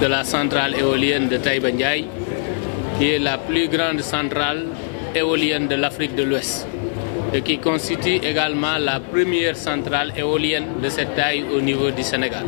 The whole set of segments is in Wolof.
de la centrale éolienne de Taïba Ndiaye, qui est la plus grande centrale éolienne de l'Afrique de l'Ouest et qui constitue également la première centrale éolienne de cette taille au niveau du Sénégal.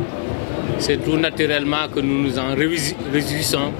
C'est tout naturellement que nous nous en réjouissons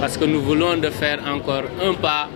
parce que nous voulons de faire encore un pas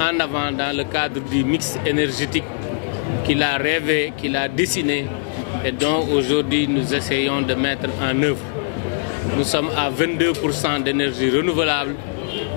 en avant dans le cadre du mix énergétique qu'il a rêvé, qu'il a dessiné et dont aujourd'hui nous essayons de mettre en œuvre. Nous sommes à 22% d'énergie renouvelable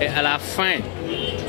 et à la fin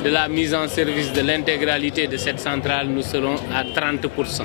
de la mise en service de l'intégralité de cette centrale, nous serons à 30%.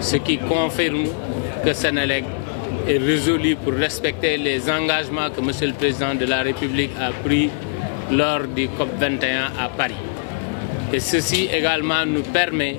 Ce qui confirme que Senelec est résolu pour respecter les engagements que M. le Président de la République a pris lors du COP21 à Paris. Et ceci également nous permet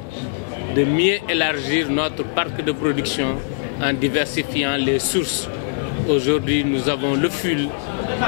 de mieux élargir notre parc de production en diversifiant les sources. Aujourd'hui, nous avons le fuel,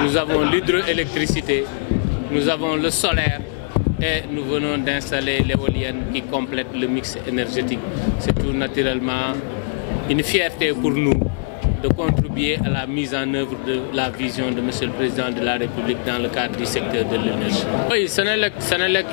nous avons l'hydroélectricité, nous avons le solaire et nous venons d'installer l'éolienne qui complète le mix énergétique. C'est tout naturellement une fierté pour nous de contribuer à la mise en œuvre de la vision de M. le Président de la République dans le cadre du secteur de l'énergie. Oui, Senelec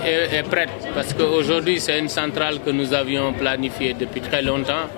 est prête parce qu'aujourd'hui c'est une centrale que nous avions planifiée depuis très longtemps.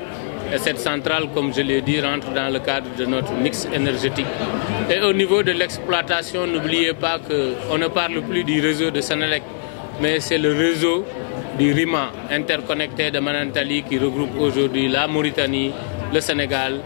Et cette centrale, comme je l'ai dit, rentre dans le cadre de notre mix énergétique. Et au niveau de l'exploitation, n'oubliez pas qu'on ne parle plus du réseau de Senelec, mais c'est le réseau du RIMA interconnecté de Manantali qui regroupe aujourd'hui la Mauritanie, le Sénégal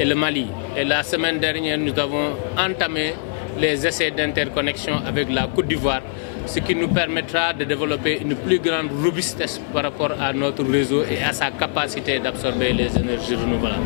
et le Mali. Et la semaine dernière, nous avons entamé les essais d'interconnexion avec la Côte d'Ivoire, ce qui nous permettra de développer une plus grande robustesse par rapport à notre réseau et à sa capacité d'absorber les énergies renouvelables.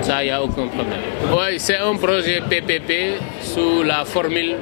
Ça, il n'y a aucun problème. Oui, c'est un projet PPP sous la formule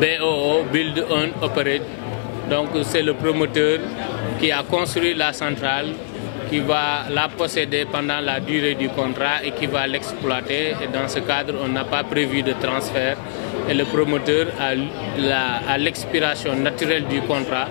BOO, Build, Own, Operate. Donc c'est le promoteur qui a construit la centrale, qui va la posséder pendant la durée du contrat et qui va l'exploiter. Et dans ce cadre, on n'a pas prévu de transfert. Et le promoteur, à l'expiration naturelle du contrat,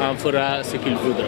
en fera ce qu'il voudra.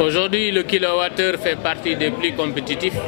Aujourd'hui, le kilowattheure fait partie des plus compétitifs.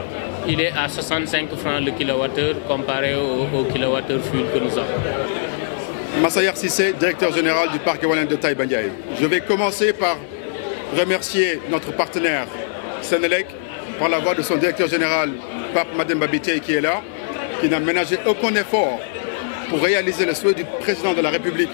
Il est à 65 francs le kilowattheure comparé au kilowattheure fuel que nous avons. Massayer Cissé, directeur général du parc éolien de Taïba Ndiaye. Je vais commencer par remercier notre partenaire Senelec par la voix de son directeur général, Pape Mademba Biteye, qui est là, qui n'a ménagé aucun effort pour réaliser le souhait du président de la République,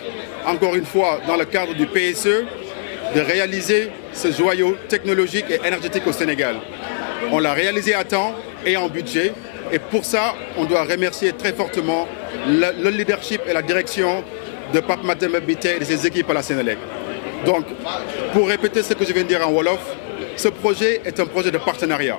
encore une fois dans le cadre du PSE, de réaliser ce joyau technologique et énergétique au Sénégal. On l'a réalisé à temps et en budget, et pour ça, on doit remercier très fortement le leadership et la direction de Pape Mademba Biteye et de ses équipes à la Senelec. Donc, pour répéter ce que je viens de dire en Wolof, ce projet est un projet de partenariat,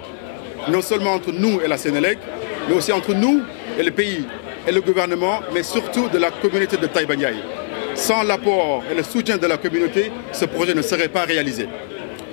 non seulement entre nous et la Senelec, mais aussi entre nous et le pays et le gouvernement, mais surtout de la communauté de Taïba Ndiaye. Sans l'apport et le soutien de la communauté, ce projet ne serait pas réalisé.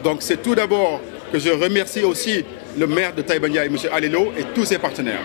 Donc c'est tout d'abord que je remercie aussi le maire de Taïba Ndiaye, M. Alelo, et tous ses partenaires.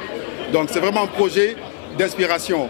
Donc c'est vraiment un projet d'inspiration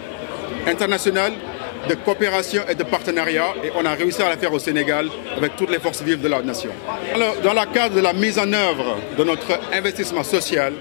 internationale, de coopération et de partenariat, et on a réussi à la faire au Sénégal avec toutes les forces vives de la nation. Alors, dans le cadre de la mise en œuvre de notre investissement social,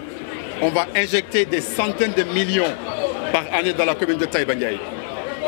on va injecter des centaines de millions par année dans la commune de Taïba Ndiaye.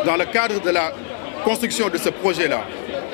Dans le cadre de la construction de ce projet-là,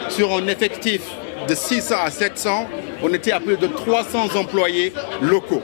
sur un effectif de 600 à 700, on était à plus de 300 employés locaux.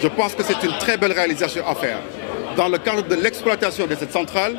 Je pense que c'est une très belle réalisation à faire. Dans le cadre de l'exploitation de cette centrale,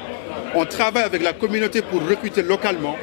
on travaille avec la communauté pour recruter localement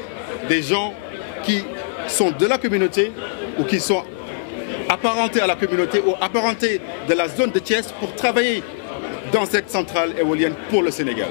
des gens qui sont de la communauté ou qui sont apparentés à la communauté ou apparentés de la zone de Thiès pour travailler dans cette centrale éolienne pour le Sénégal.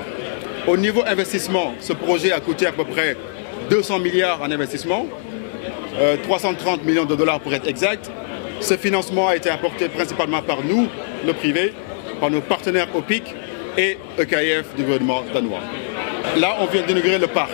Au niveau investissement, ce projet a coûté à peu près 200 milliards en investissement, 330 millions de dollars pour être exact. Ce financement a été apporté principalement par nous, le privé, par nos partenaires OPIC et EKF du gouvernement danois. Là, on vient d'inaugurer le parc.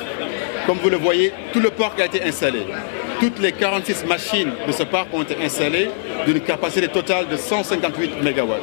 Comme vous le voyez, tout le parc a été installé. Toutes les 46 machines de ce parc ont été installées d'une capacité totale de 158 MW.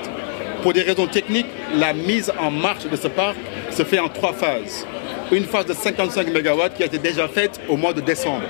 Pour des raisons techniques, la mise en marche de ce parc se fait en 3 phases. Une phase de 55 MW qui a été déjà faite au mois de décembre.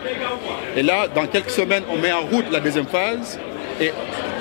Et là, dans quelques semaines, on met en route la deuxième phase. Et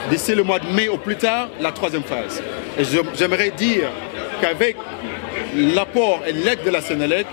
d'ici le mois de mai au plus tard, la troisième phase. Et j'aimerais dire qu'avec l'apport et l'aide de la Sénélec,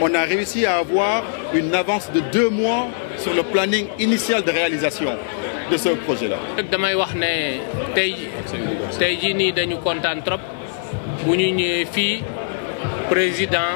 on a réussi à avoir une avance de 2 mois sur le planning initial de réalisation de ce projet-là. damay wax ne tey jii nii dañu kontaan trop bu ñu ñëwee fii président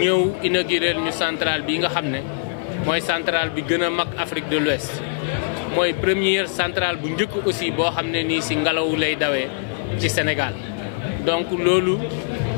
ñëw inaugurer ñu centrale bi nga xam ne mooy centrale bi gën a mag Afrique de l'Ouest mooy première centrale bu njëkk aussi boo xam ne nii si ngelaw lay dawee ci Sénégal donc loolu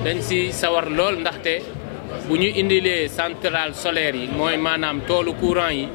dañ si sawar lool ndaxte bu ñu indilee centrale solaire yi mooy maanaam toolu courant yi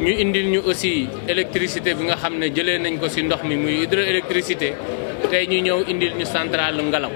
ñu indil ñu aussi électricité bi nga xam ne jëlee nañ ko si ndox mi muy hydroélectricité tey ñu ñëw indil ñu centrale ngelaw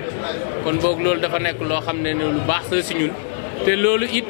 kon boog loolu dafa nekk loo xam ne lu baax la si ñun te loolu it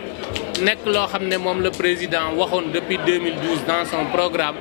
nekk loo xam ne moom le président waxoon depuis 2012 dans son programme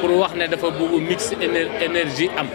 pour wax ne dafa bëgg mix énergie am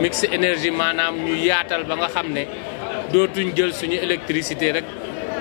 mix énergie maanaam ñu yaatal ba nga xam ne dootuñ jël suñu électricité rek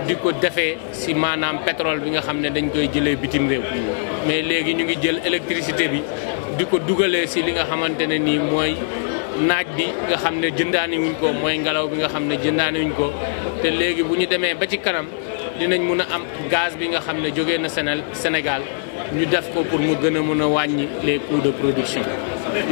di ko defee si maanaam pétrole bi nga xam ne dañ koy jëlee bitim réew mais léegi ñu ngi jël électricité bi di ko dugalee si li nga xamante ne nii mooy naaj bi nga xam ne jëndaani wuñ ko mooy ngelaw bi nga xam ne jëndaani wuñ ko te léegi bu ñu demee ba ci kanam dinañ mun a am gaz bi nga xam ne jógee na Sénégal ñu def ko pour mu gën a mën a wàññi les coûts de production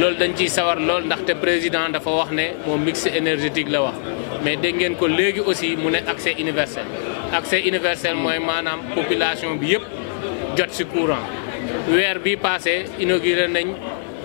loolu dañ ciy sawar lool ndaxte président dafa wax ne moom mix énergétique la wax mais dégg ngeen ko léegi aussi mu ne accès universel accès universel mooy maanaam population bi yëpp jot ci courant weer bi passé inauguré nañ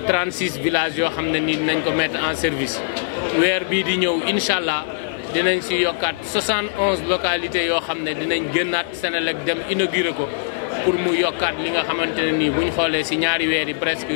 36 villages yoo xam ne ni nañ ko mettre en service weer bii di ñëw incha allah dinañ si yokkaat 71 localités yoo xam ne dinañ génnaat Sénélec dem inauguré ko pour mu yokkaat li nga xamante ne nii bu ñu xoolee si ñaari weer yi presque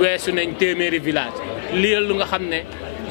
weesu nañ téeméeri village lii lu nga xam ne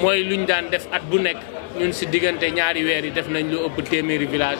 mooy luñ daan def at bu nekk ñun si diggante ñaari weer yi def nañ lu ëpp téeméeri village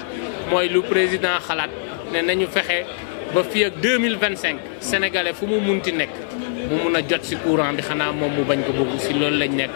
mooy lu président xalaat ne nañu fexe ba fii ak 2025 sénégalais fu mu munti nekk mu mun a jot si courant bi xanaa moom mu bañ ko bëgg si loolu lañ nekk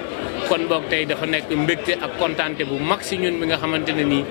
kon boog tey dafa nekk mbégte ak kontaante bu mag si ñun bi nga xamante ne nii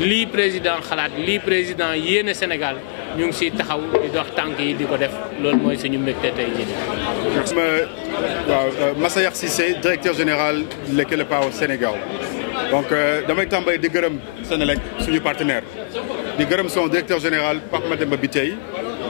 lii président xalaat lii président yéene Sénégal ñu ngi siy taxaw di dox tànk yi di ko def loolu mooy suñu mbégte tey jii. waaw Massayer Cissé directeur général de Leke Power Sénégal donc damay tàmbali di gërëm Sénélec suñu partenaire di gërëm son directeur général Pape Mademba Bitèye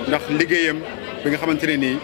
ndax liggéeyam bi nga xamante ne nii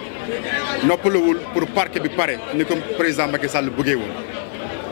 noppalawul pour parc bi pare ni comme président Macky Sall bëggee woon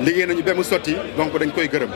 liggéey nañu ba mu sotti donc dañ koy gërëm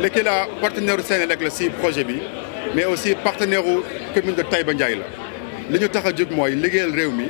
Leke la partenaire Sénélec la si projet bi mais aussi partenaire u commune de Taïba Ndiaye la li ñu tax a jóg mooy liggéeyal réew mi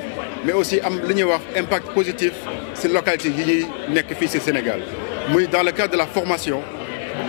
mais aussi am li ñuy wax impact positif si localité yi ñuy nekk fii si Sénégal muy dans le cadre de la formation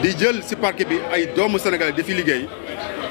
di jël si parc bi ay doomu sénégalais di fi liggéey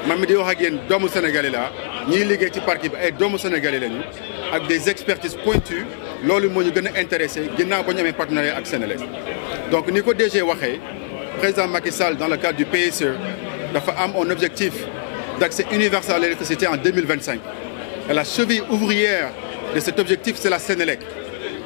man mi di wax ak yéen doomu sénégalais la ñiy liggéey ci parc bi ay doomu sénégalais lañu ak des expertises pointues loolu moo ñu gën a intéressé ginnaaw ba ñu amee partenariat ak Sénélec donc ni ko DG waxee président Macky Sall dans le cadre du PSE dafa am un objectif d'accès universel à l'électricité en 2025 et la cheville ouvrière de cet objectif c'est la Sénélec.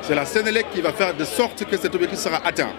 C'est la Sénélec qui va faire de sorte que cet objectif sera atteint.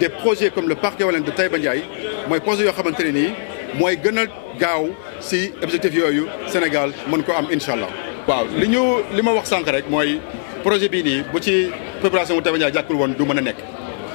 Des projets comme le parc éolien de Taïba Ndiaye mooy projet yoo xamante ne nii mooy gën a gaaw si objectif yooyu Sénégal mën ko am incha allah. waaw li ma wax sànq rek mooy projet bii nii bu ci population bu Taïba Ndiaye jàkkul woon du mën a nekk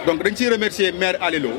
donc dañ ciy remercier maire Alelo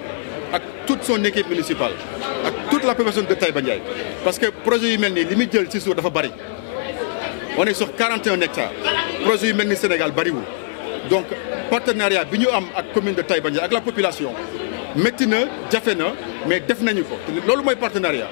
ak toute son équipe municipale ak toute la population de Taïba Ndiaye parce que projet yu mel nii li muy jël ci suuf dafa bari on est sur 41 hectares projet yu mel ni Sénégal bariwul. donc partenariat bi ñu am ak commune de Taïba Ndiaye ak la population métti na jafe na mais def nañu ko te loolu mooy partenariat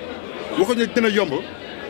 waxuñu dina yomb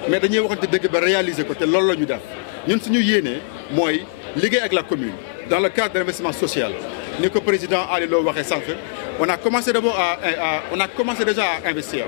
mais dañuy waxante dëgg ba réaliser ko te loolu la ñu def ñun suñu yéene mooy liggéey ak la commune dans le cadre de l'investissement social ni ko président Ali Lo waxee sànq on a commencé déjà à investir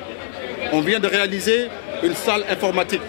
on vient de réaliser une salle informatique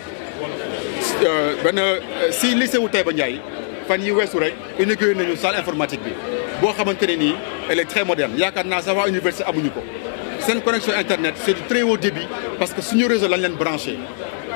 si lycée wu Taïba Ndiaye fan yi weesu rek inauguré nañu salle informatique bi boo xamante ne nii elle est très moderne yaakaar naa sax waa université amuñu ko seen connexion internet c'est du très haut débit parce que suñu réseau lañ leen branché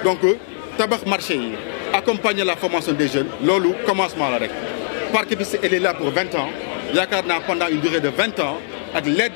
donc tabax marché yi accompagner la formation des jeunes loolu commencement la rek parc bi elle est là pour 20 ans yaakaar naa pendant une durée de 20 ans ak l'aide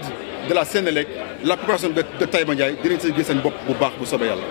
de la Sénélec la population de Taïba Ndiaye dinañ si gis seen bopp bu baax bu soobee yàlla